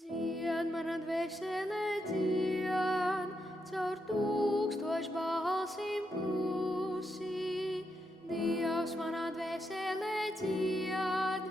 Dzied, mana dvēsele dzied, caur tūkstošu balsīm klusi. Dievs, mana dvēsele dzied,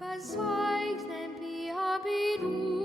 kas zvaigznēm piebirusi.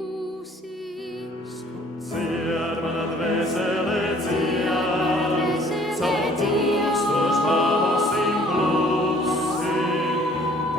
Dzied, mana dvēsele dzied, caur tūkstošu balsīm klusi.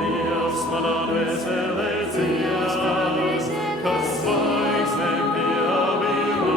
Dievs, mana dvēsele dzied, kas zvaigznēm piebirusi.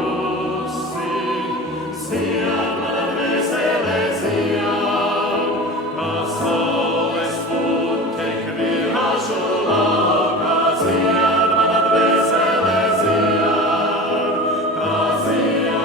Dzied, mana dvēsele dzied, kas saules putekļi ražu laukā. Dzied, mana dvēsele dzied, kas dzied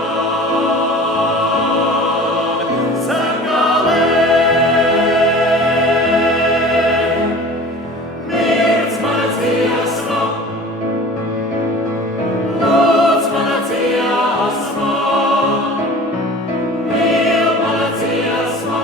zemgalē. Mirds mana dziesma, lūdz mana dziesma, mīl mana dziesma,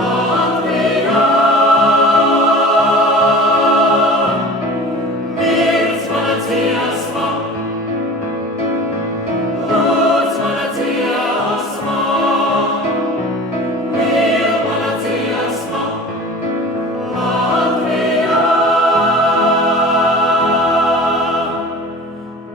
Latvijā. Mirds mana dziesma, lūdz mana dziesma, mīl mana dziesma, Latvijā.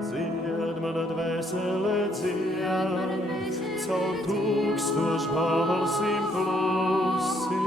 Dzied, mana dvēsele dzied, caur tūkstošu balsīm klusi.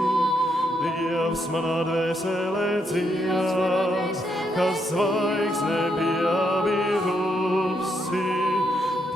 Dievs, mana dvēsele dzied, kas zvaigznēm piebirusi.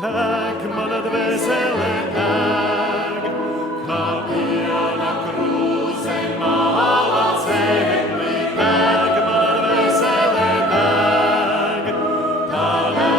Deg mana dvēsele deg, kā piena krūze māla cegli. Deg mana dvēsele deg, tā deg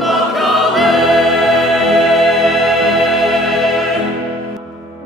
Latgalē.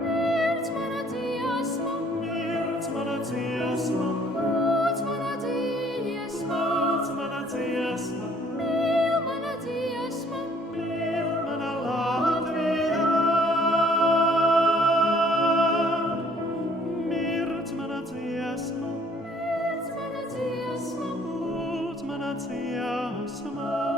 Mirds mana dziesma, Mirds mana dziesma,